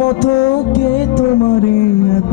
মতো কে তোমারে এত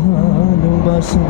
ভালোবাসে?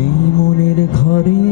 এই মনের ঘরে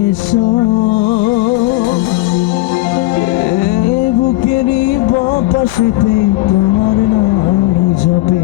বুকেরই বাপাশেতে তোমার নামই জপে।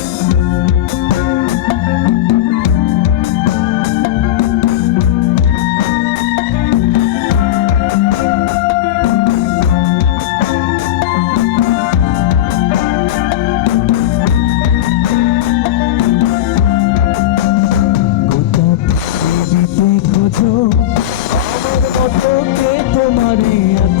তোমারে এত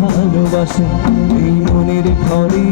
ভালোবাসে এই মনের ঘরে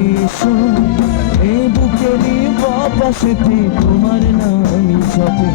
এই বুকেরই বাপাশেতে তোমার নামই জপে।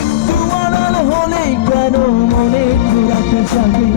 একটু আড়াল হলেই কেন মনে ঘোরাতে জাগে,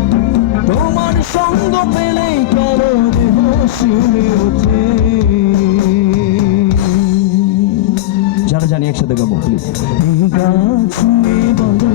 তোমার সঙ্গ পেলেই কেন দেহ শিউরে ওঠে। যারা জানি একসাথে গাবো প্লিজ। গাছ বলো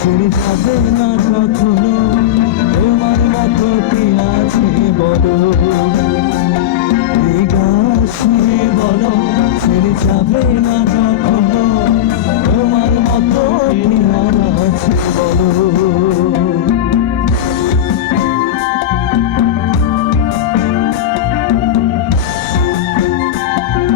ছেড়ে যাবে না কখনো, তোমার মতো কে আছে বলো। গাছ বলো ছেড়ে যাবে না কখনো, তোমার মতো কে আছে বলো।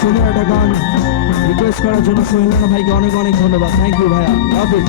সুন্দর একটা গান রিকোয়েস্ট করার জন্য সোহেল ভাইকে অনেক অনেক ধন্যবাদ। থ্যাংক ইউ ভাইয়া, লাভ ইট।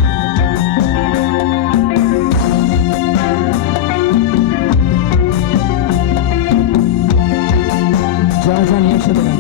যারা জানি একসাথে গান।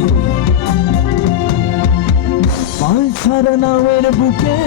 পালছাড়া নাওয়ের বুকে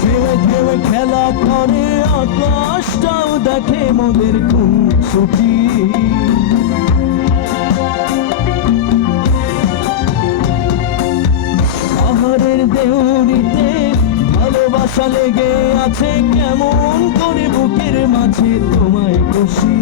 ঢেউে ঢেউে খেলা করে, আকাশটাও দেখে মোদের খুন ছুটি। পাহাড়ের দেউরিতে ভালোবাসা লেগে আছে, কেমন করে বুকের মাঝে তোমায় খুশি।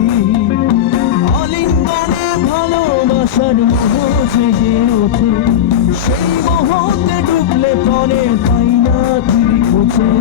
আলিঙ্গনে ভালোবাসার মোহ জেগে ওঠে, সেই মোহতে ডুবলে পরে পাই না তীর খুঁজে।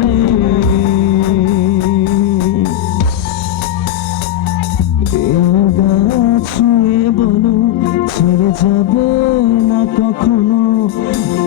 ছুঁয়ে বলো ছেড়ে যাবে না কখনো,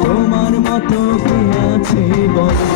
তোমার মতো কে আছে বলো।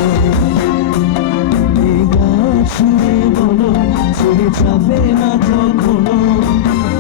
ছুঁয়ে বলো ছেড়ে যাবে না কখনো,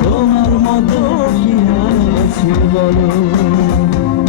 তোমার মতো কে আছে বলো।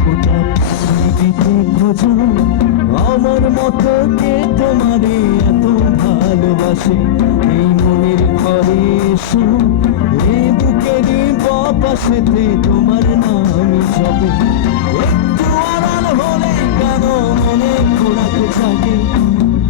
ওটা পৃথিবীতে খোঁজো আমার মতো কে তোমারে এত ভালোবাসে। এই মনের ঘরে এসো এই বুকেরই বাপাশেতে তোমার নামই জপে। একটু আড়াল হলে কেন মনে ঘোরাতে থাকে,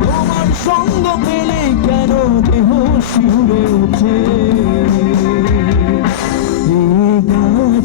তোমার সঙ্গ পেলে কেন দেহ শিউরে ওঠে।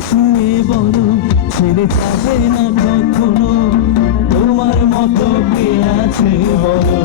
ছুঁয়ে বলো ছেড়ে যাবে না কখনো, তোমার মতো কে আছে বলো।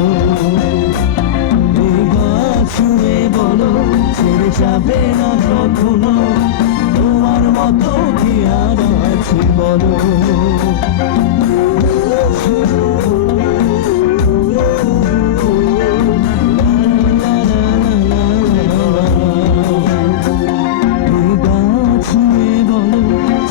ছুঁয়ে বলো ছেড়ে যাবে না কখনো, তোমার মতো কে আর আছে বলো।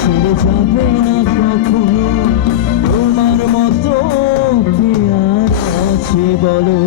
ছেড়ে যাবে না কখনো, তোমার মতো কে আর আছে বলো।